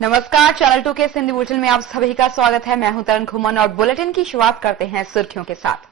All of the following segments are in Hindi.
नमस्कार, चैनल 2 के सिंधी बुलेटिन में आप सभी का स्वागत है। मैं हूं तरन घुमन और बुलेटिन की शुरुआत करते हैं सुर्खियों के साथ।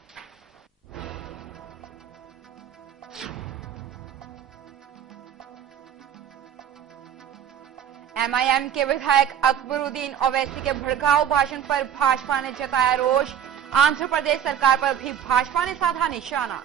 एमआईएम के विधायक अकबरुद्दीन ओवैसी के भड़काऊ भाषण पर भाजपा ने जताया रोष। आंध्र प्रदेश सरकार पर भी भाजपा ने साधा निशाना।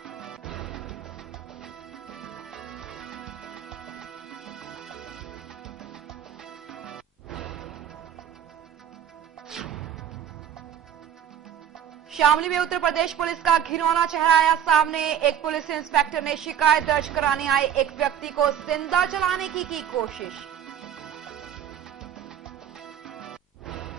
शामली में उत्तर प्रदेश पुलिस का घिनौना चेहरा आया सामने। एक पुलिस इंस्पेक्टर ने शिकायत दर्ज कराने आए एक व्यक्ति को जिंदा जलाने की कोशिश।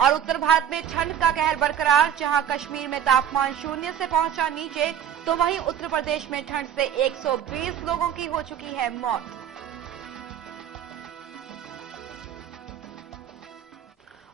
और उत्तर भारत में ठंड का कहर बरकरार। जहां कश्मीर में तापमान 0 से पहुंचा नीचे, तो वहीं उत्तर प्रदेश में ठंड से 120 लोगों की हो चुकी है मौत।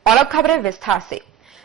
और अब खबरें विस्तार से।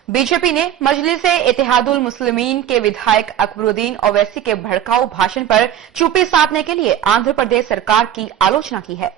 बीजेपी ने मजलिस-ए-इत्तेहादुल मुस्लिमीन के विधायक अकबरुद्दीन ओवैसी के भड़काऊ भाषण पर चुप्पी साधने के लिए आंध्र प्रदेश सरकार की आलोचना की है।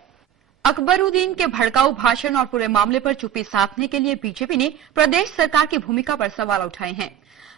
अकबरुद्दीन के भड़काऊ भाषण और पूरे मामले पर चुप्पी साधने के लिए बीजेपी ने प्रदेश सरकार की भूमिका पर सवाल उठाए हैं।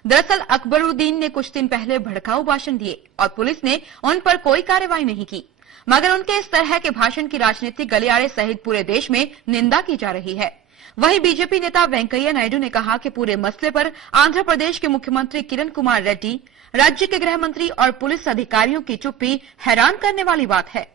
दरअसल अकबरुद्दीन ने कुछ दिन पहले भड़काऊ भाषण दिए और पुलिस ने उन पर कोई कार्रवाई नहीं की, मगर उनके इस तरह के भाषण की राजनीतिक गलियारे सहित पूरे देश में निंदा की जा रही है। वहीं बीजेपी नेता वेंकैया नायडू ने कहा कि पूरे मसले पर आंध्र प्रदेश के मुख्यमंत्री किरण कुमार रेड्डी, राज्य के गृह मंत्री और पुलिस अधिकारियों की चुप्पी हैरान करने वाली बात है।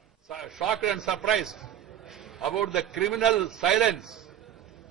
Shocked and surprised about the criminal silence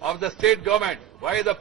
of the state government. Why the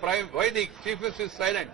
chief minister is silent?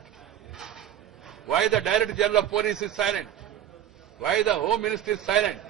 Why the director general of police is silent? Why the home minister is silent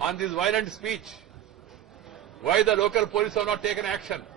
on this violent speech? Why the local police have not taken action?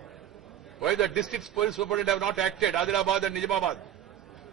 Why the district police superintendent have not acted, Adilabad and Nizamabad?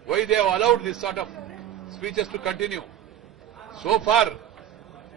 Why they have allowed this sort of speeches to continue? So far,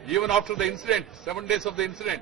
even after the incident, 7 days of the incident,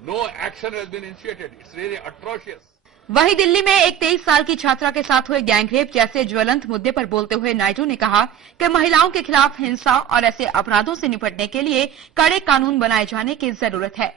no action has been initiated. It's really atrocious. वहीं दिल्ली में एक 23 साल की छात्रा के साथ हुए गैंगरेप जैसे ज्वलंत मुद्दे पर बोलते हुए नायडू ने कहा कि महिलाओं के खिलाफ हिंसा और ऐसे अपराधों से निपटने के लिए कड़े कानून बनाए जाने की जरूरत है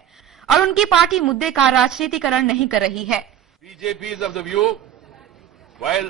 और उनकी पार्टी मुद्दे का राजनीतिकरण नहीं कर रही है। BJP is of the view, while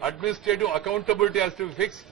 administrative accountability has to be fixed,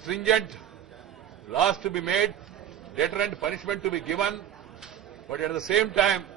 stringent laws to be made, deterrent punishment to be given, but at the same time,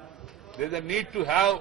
there is a need to have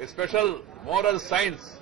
a special moral science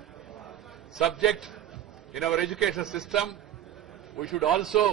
subject in our education system. We should also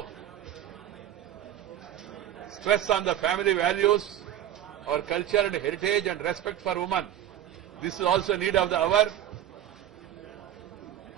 stress on the family values, our culture and heritage and respect for women. This is also a need of the hour.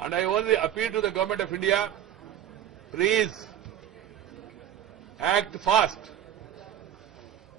And I only appeal to the government of India, please act fast.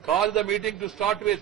Call the meeting to start with.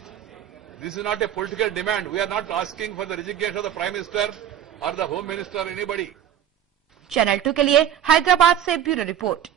This is not a political demand. We are not asking for the resignation of the Prime Minister or the Home Minister or anybody. Channel 2 के लिए हैदराबाद से ब्यूरो रिपोर्ट।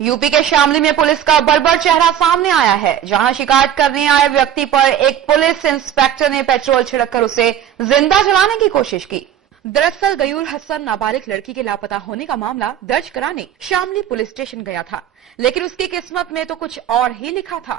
यूपी के शामली में पुलिस का बर्बर चेहरा सामने आया है, जहां शिकायत करने आए व्यक्ति पर एक पुलिस इंस्पेक्टर ने पेट्रोल छिड़ककर उसे जिंदा जलाने की कोशिश की। दरअसल गयूर हसन नाबालिग लड़की के लापता होने का मामला दर्ज कराने शामली पुलिस स्टेशन गया था, लेकिन उसकी किस्मत में तो कुछ और ही लिखा था।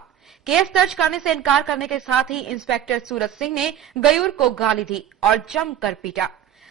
केस दर्ज करने से इनकार करने के साथ ही इंस्पेक्टर सूरज सिंह ने गयूर को गाली दी और जमकर पीटा।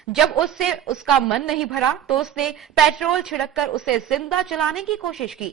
जब उससे उसका मन नहीं भरा तो उसने पेट्रोल छिड़ककर उसे जिंदा जलाने की कोशिश की।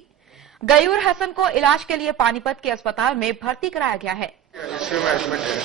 गयूर हसन को इलाज के लिए पानीपत के अस्पताल में भर्ती कराया गया है। इसमें में एडमिट है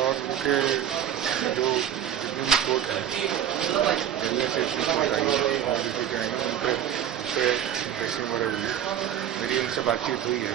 और उनके जो रिपोर्ट है जल्दी से ट्रीटमेंट आई है और उनके ड्रेसिंग वगैरह हुई। मेरी उनसे बातचीत हुई है,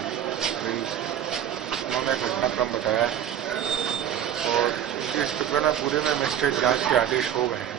उन्होंने घटनाक्रम बताया और इस प्रकरण पूरे में मजिस्ट्रेट जांच के आदेश हो गए हैं,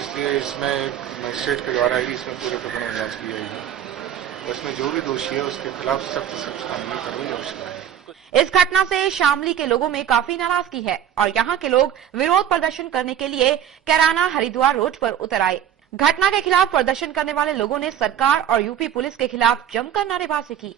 इसलिए इसमें एक मजिस्ट्रेट के द्वारा ही इसमें पूरे प्रकरण में जांच की जाएगी। उसमें जो भी दोषी है उसके खिलाफ सख्त कानूनी कार्रवाई आवश्यक है। इस घटना से शामली के लोगों में काफी नाराजगी है और यहाँ के लोग विरोध प्रदर्शन करने के लिए कैराना हरिद्वार रोड पर उतर आए। घटना के खिलाफ प्रदर्शन करने वाले लोगों ने सरकार और यूपी पुलिस के खिलाफ जमकर नारेबाजी की।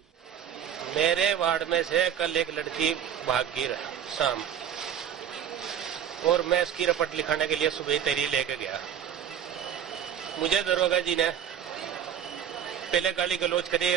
मेरे वार्ड में से कल एक लड़की भाग गई शाम, और मैं इसकी रिपोर्ट लिखाने के लिए सुबह तैयारी लेके गया मुझे दरोगा जी ने पहले गाली गलोच करी,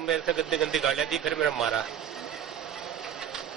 मेरे से गंदी गंदी गालियां दी, फिर मेरा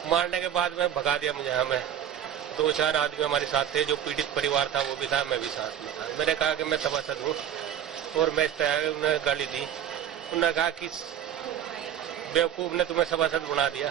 मारने के बाद में भगा दिया मुझे। हमें 2-4 आदमी हमारे साथ थे, जो पीड़ित परिवार था वो भी था, मैं भी साथ में था। मैंने कहा कि मैं सभासद हूँ और मैं इस तरह उन्हें गाली दी। उन्होंने कहा कि बेवकूफ ने तुम्हें सभासद बना दिया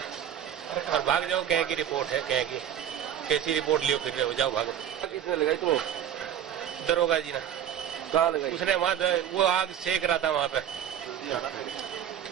और भाग जाओ, कहीं की रिपोर्ट है, कहीं की कैसी रिपोर्ट लियो, फिर रहो, जाओ भागो। किसने लगाई तुम? दरोगा जी ने। कहाँ लगाई? उसने वहाँ वो आग सेक रहा था वहाँ पे,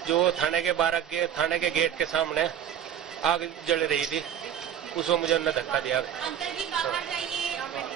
जो थाने के गेट के सामने आग जल रही थी, उसको मुझे उन्होंने धक्का दिया।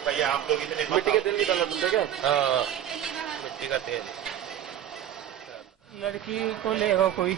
भैया आप लोग इतने मिट्टी के तेल निकालना तुमसे क्या? हाँ, मिट्टी का तेल। लड़की को लेगा कोई,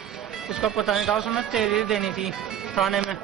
उसका पता नहीं था, उसने तेरी देनी थी थाने में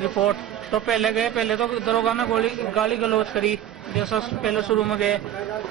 रिपोर्ट। तो पहले तो दरोगा ने गाली गलोच करी, जैसा पहले शुरू में गए।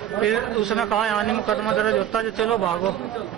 फिर उसने कहा यहाँ नहीं मुकदमा दर्ज होता, जो चलो भागो,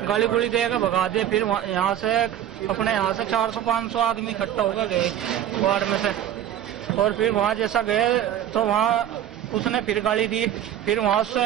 गाली गुली देगा, भगा दे। फिर यहाँ से 400-500 आदमी इकट्ठा होकर गए वार्ड में से, और फिर वहाँ जैसा गए तो वहाँ उसने फिर गाली दी। फिर वहाँ से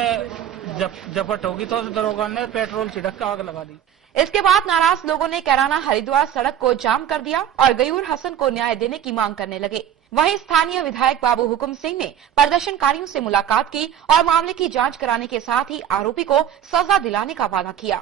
झपट होगी तो दरोगा ने पेट्रोल छिड़क कर आग लगा दी। इसके बाद नाराज लोगों ने कैराना हरिद्वार सड़क को जाम कर दिया और गयूर हसन को न्याय देने की मांग करने लगे। वहीं स्थानीय विधायक बाबू हुकुम सिंह ने प्रदर्शनकारियों से मुलाकात की और मामले की जांच कराने के साथ ही आरोपी को सजा दिलाने का वादा किया।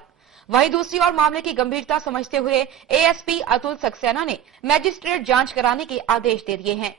वहीं दूसरी ओर मामले की गंभीरता समझते हुए एएसपी अतुल सक्सेना ने मैजिस्ट्रेट जांच कराने के आदेश दे दिए हैं।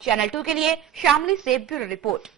चैनल 2 के लिए शामली से ब्यूरो रिपोर्ट।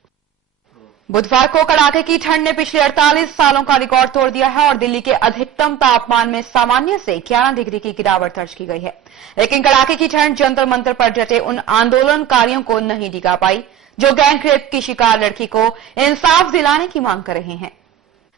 बुधवार को कड़ाके की ठंड ने पिछले 48 सालों का रिकॉर्ड तोड़ दिया है और दिल्ली के अधिकतम तापमान में सामान्य से 11 डिग्री की गिरावट दर्ज की गई है। लेकिन कड़ाके की ठंड जंतर मंतर पर डटे उन आंदोलनकारियों को नहीं डिगा पाई जो गैंग रेप की शिकार लड़की को इंसाफ दिलाने की मांग कर रहे हैं।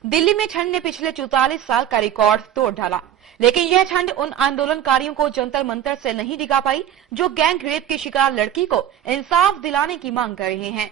दिल्ली में ठंड ने पिछले 44 साल का रिकॉर्ड तोड़ डाला, लेकिन यह ठंड उन आंदोलनकारियों को जंतर मंतर से नहीं डिगा पाई जो गैंग रेप की शिकार लड़की को इंसाफ दिलाने की मांग कर रहे हैं।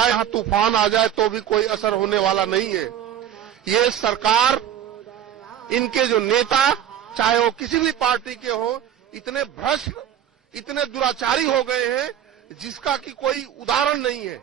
यहाँ तूफान आ जाए तो भी कोई असर होने वाला नहीं है। ये सरकार, इनके जो नेता, चाहे वो किसी भी पार्टी के हो, इतने भ्रष्ट, इतने दुराचारी हो गए हैं जिसका कि कोई उदाहरण नहीं है।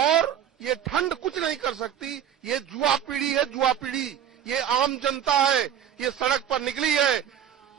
और ये ठंड कुछ नहीं कर सकती। ये जुआ पीढ़ी है, जुआ पीढ़ी। ये आम जनता है, ये सड़क पर निकली है।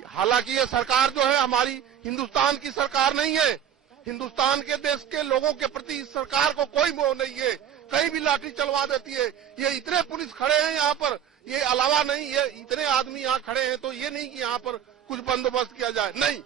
हालांकि ये सरकार जो है हमारी हिंदुस्तान की सरकार नहीं है। हिंदुस्तान के देश के लोगों के प्रति इस सरकार को कोई मोह नहीं है। कहीं भी लाठी चलवा देती है। ये इतने पुलिस खड़े हैं यहाँ पर, ये अलावा नहीं, ये इतने आदमी यहाँ खड़े हैं, तो ये नहीं कि यहाँ पर कुछ बंदोबस्त किया जाए, नहीं।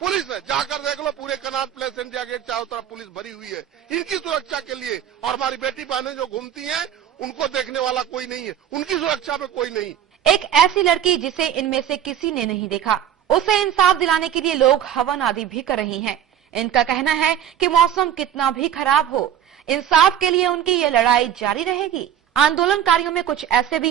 पुलिस है, जाकर देख लो, पूरे कनॉट प्लेस, इंडिया गेट चारों तरफ पुलिस भरी हुई है इनकी सुरक्षा के लिए। और हमारी बेटी बहनें जो घूमती हैं उनको देखने वाला कोई नहीं है, उनकी सुरक्षा में कोई नहीं। एक ऐसी लड़की जिसे इनमें से किसी ने नहीं देखा, उसे इंसाफ दिलाने के लिए लोग हवन आदि भी कर रहे हैं। इनका कहना है कि मौसम कितना भी खराब हो, इंसाफ के लिए उनकी ये लड़ाई जारी रहेगी। आंदोलनकारियों में कुछ ऐसे भी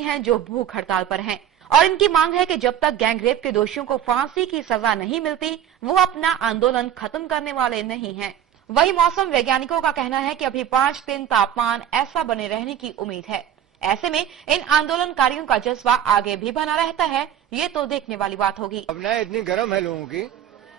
हैं जो भूख हड़ताल पर हैं और इनकी मांग है कि जब तक गैंगरेप के दोषियों को फांसी की सजा नहीं मिलती, वो अपना आंदोलन खत्म करने वाले नहीं हैं। वही मौसम वैज्ञानिकों का कहना है कि अभी 5 दिन तापमान ऐसा बने रहने की उम्मीद है। ऐसे में इन आंदोलनकारियों का जज्बा आगे भी बना रहता है, ये तो देखने वाली बात होगी। भावना इतनी गर्म है लोगों की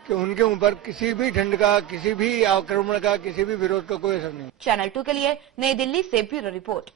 कि उनके ऊपर किसी भी ठंड का, किसी भी आक्रमण का, किसी भी विरोध का कोई असर नहीं। चैनल 2 के लिए नई दिल्ली से ब्यूरो रिपोर्ट।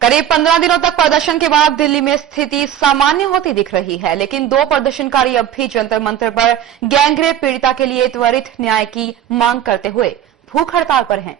करीब 15 दिनों तक प्रदर्शन के बाद दिल्ली में स्थिति सामान्य होती दिख रही है, लेकिन 2 प्रदर्शनकारी अब भी जंतर मंतर पर गैंगरेप पीड़िता के लिए त्वरित न्याय की मांग करते हुए भूख हड़ताल पर हैं।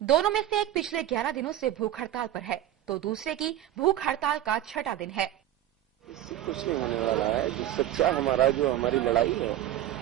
दोनों में से एक पिछले 11 दिनों से भूख हड़ताल पर है, तो दूसरे की भूख हड़ताल का 6वां दिन है। इससे कुछ नहीं होने वाला है। जो सच्चा हमारी लड़ाई है,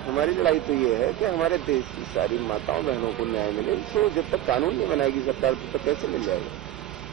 हमारी लड़ाई तो ये है कि हमारे देश की सारी माताओं बहनों को न्याय मिले। तो जब तक कानून नहीं बनाएगी सरकार, तब तक कैसे मिल जाएगा?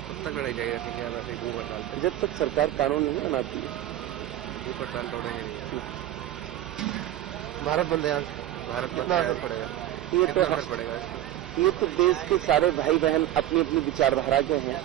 कब तक लड़ाई जाएगी ऐसे क्या? वैसे भूख हड़ताल जब तक सरकार कानून नहीं बनाती है। भूख हड़ताल तोड़ेंगे नहीं। भारत बंद है, भारत कितना असर पड़ेगा? ये तो देश के सारे भाई बहन अपनी अपनी विचारधारा के हैं।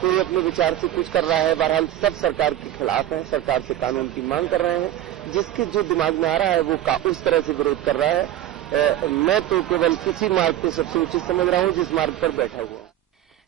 कोई अपने विचार से कुछ कर रहा है, बहरहाल सब सरकार के खिलाफ है, सरकार से कानून की मांग कर रहे हैं। जिसके जो दिमाग में आ रहा है वो उस तरह से विरोध कर रहा है। मैं तो केवल किसी मार्ग को सबसे उचित समझ रहा हूँ जिस मार्ग पर बैठा हुआ।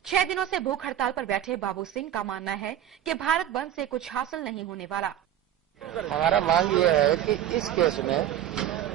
6 दिनों से भूख हड़ताल पर बैठे बाबू सिंह का मानना है कि भारत बंद से कुछ हासिल नहीं होने वाला। हमारा मांग यह है कि इस केस में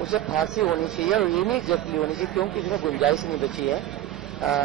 उसे फांसी होनी चाहिए और इमीडिएटली होनी चाहिए, क्योंकि इसमें गुंजाइश नहीं बची है।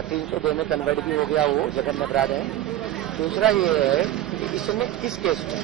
302 में कन्वर्ट भी हो गया, वो जघन्य अपराध है। दूसरा ये है कि इसमें इस केस में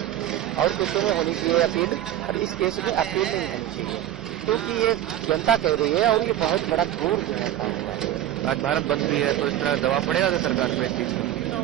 और केसों में होनी चाहिए अपील, और इस केस में अपील नहीं होनी चाहिए, क्योंकि ये जनता कह रही है और ये बहुत बड़ा घोर जो है काम हुआ है। आज भारत बंद भी है, तो इस तरह दबाव पड़ेगा तो सरकार पे?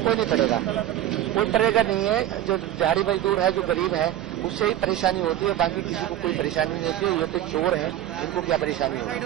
कोई नहीं पड़ेगा, कोई पड़ेगा नहीं है। जो दिहाड़ी मजदूर है, जो गरीब है, उससे ही परेशानी होती है, बाकी किसी को कोई परेशानी नहीं होती है। ये तो चोर है, इनको क्या परेशानी होगी?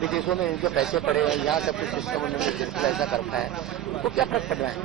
विदेशों में इनके पैसे पड़े हैं, यहाँ सब कुछ सिस्टम उन्होंने बिल्कुल ऐसा करता है, उनको क्या फर्क पड़ रहा है?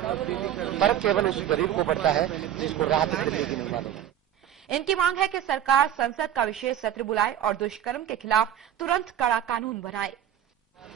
फर्क केवल उस गरीब को पड़ता है जिसको राहत मिलने की नहीं मालूम। इनकी मांग है कि सरकार संसद का विशेष सत्र बुलाए और दुष्कर्म के खिलाफ तुरंत कड़ा कानून बनाए।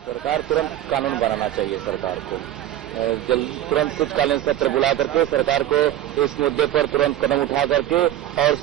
सरकार तुरंत कानून बनाना चाहिए। सरकार को तुरंत शीतकालीन सत्र बुला करके सरकार को इस मुद्दे पर तुरंत कदम उठा करके और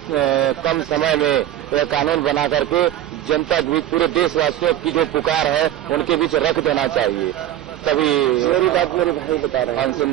कम समय में कानून बना करके जनता के बीच, पूरे देशवासियों की जो पुकार है उनके बीच रख देना चाहिए। तभी मेरी बात मेरे भाई बता रहे हैं, हमसे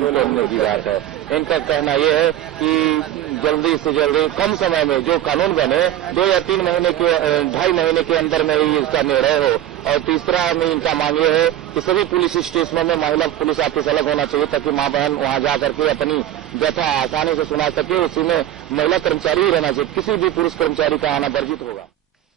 की बात है। इनका कहना यह है कि जल्दी से जल्दी कम समय में जो कानून बने, 2 या 3 महीने के 2.5 महीने के अंदर में ही इसका निर्णय हो। और तीसरा में इनका मांग ये है कि सभी पुलिस स्टेशनों में महिला पुलिस ऑफिस अलग होना चाहिए, ताकि माँ बहन वहां जा करके अपनी व्यथा आसानी से सुना सके। उसी में महिला कर्मचारी ही रहना चाहिए, किसी भी पुरुष कर्मचारी का आना वर्जित होगा।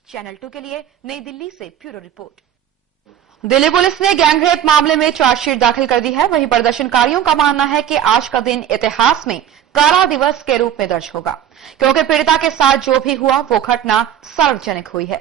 चैनल 2 के लिए नई दिल्ली से ब्यूरो रिपोर्ट। दिल्ली पुलिस ने गैंगरेप मामले में चार्जशीट दाखिल कर दी है। वहीं प्रदर्शनकारियों का मानना है कि आज का दिन इतिहास में काला दिवस के रूप में दर्ज होगा, क्योंकि पीड़िता के साथ जो भी हुआ वो घटना सार्वजनिक हुई है।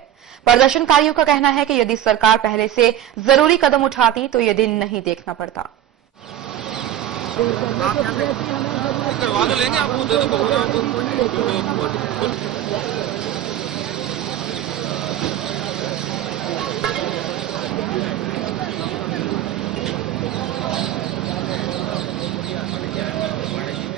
प्रदर्शनकारियों का कहना है कि यदि सरकार पहले से जरूरी कदम उठाती तो ये दिन नहीं देखना पड़ता।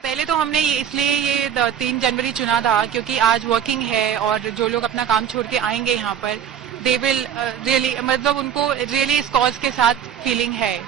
पहले तो हमने इसलिए ये 3 जनवरी चुना था क्योंकि आज वर्किंग है और जो लोग अपना काम छोड़ के आएंगे यहाँ पर, दे विल रियली, मतलब उनको रियली इस कॉज के साथ फीलिंग है।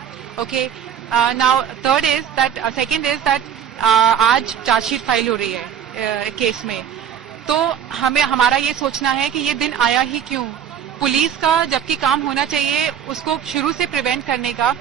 Okay, now second is that आज चार्जशीट फाइल हो रही है केस में, तो हमें हमारा ये सोचना है कि ये दिन आया ही क्यों। पुलिस का जबकि काम होना चाहिए उसको शुरू से प्रिवेंट करने का,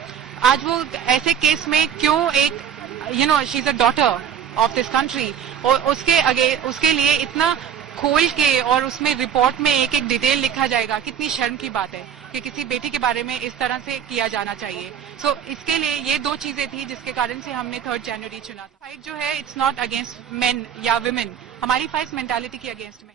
आज वो ऐसे केस में क्यों एक she is a daughter of this country, और उसके लिए इतना खोल के और उसमें रिपोर्ट में एक डिटेल लिखा जाएगा। कितनी शर्म की बात है कि किसी बेटी के बारे में इस तरह से किया जाना चाहिए। सो इसके लिए ये 2 चीजें थी जिसके कारण से हमने 3 जनवरी चुना था। फाइट जो है इट्स नॉट अगेंस्ट मेन या विमेन, हमारी फाइट मेंटालिटी की अगेंस्ट में।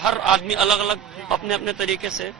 हर आदमी अलग अलग अपने अपने तरीके से,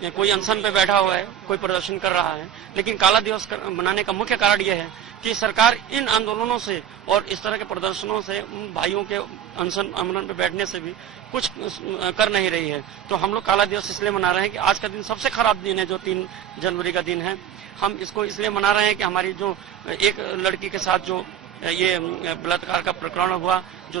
कोई अनशन पे बैठा हुआ है, कोई प्रदर्शन कर रहा है, लेकिन काला दिवस मनाने का मुख्य कारण यह है कि सरकार इन आंदोलनों से और इस तरह के प्रदर्शनों से, भाइयों के अनशन आंदोलन पे बैठने से भी कुछ कर नहीं रही है। तो हम लोग काला दिवस इसलिए मना रहे हैं कि आज का दिन सबसे खराब दिन है, जो 3 जनवरी का दिन है। हम इसको इसलिए मना रहे हैं कि हमारी जो एक लड़की के साथ जो ये बलात्कार का प्रकरण हुआ, जो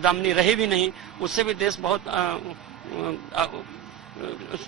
दामिनी रही भी नहीं, उससे भी देश बहुत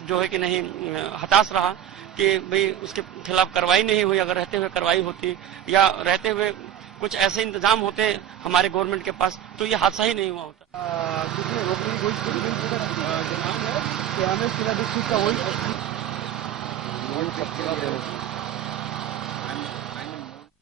जो है कि नहीं हताश रहा कि भाई उसके खिलाफ कार्रवाई नहीं हुई। अगर रहते हुए कार्रवाई होती या रहते हुए कुछ ऐसे इंतजाम होते हमारे गवर्नमेंट के पास, तो ये हादसा ही नहीं हुआ होता।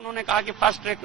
उन्होंने कहा कि फास्ट ट्रैक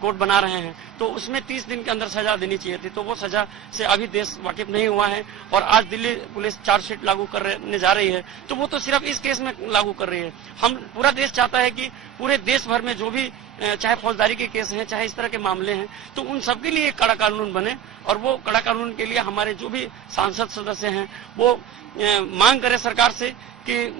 कोर्ट बना रहे हैं, तो उसमें 30 दिन के अंदर सजा देनी चाहिए थी, तो वो सजा से अभी देश वाकिफ नहीं हुआ है। और आज दिल्ली पुलिस चार्जशीट लागू करने जा रही है, तो वो तो सिर्फ इस केस में लागू कर रही है। हम पूरा देश चाहता है कि पूरे देश भर में जो भी चाहे फौजदारी के केस हैं, चाहे इस तरह के मामले हैं, तो उन सबके लिए एक कड़ा कानून बने। और वो कड़ा कानून के लिए हमारे जो भी सांसद सदस्य हैं वो मांग करें सरकार से कि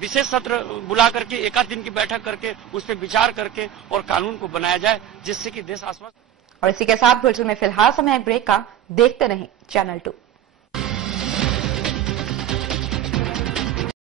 विशेष सत्र बुला करके 1 दिन की बैठक करके उस पर विचार करके और कानून को बनाया जाए, जिससे कि देश आश्वस्त। और इसी के साथ बुलेटिन में फिलहाल समय ब्रेक का। देखते रहें चैनल 2।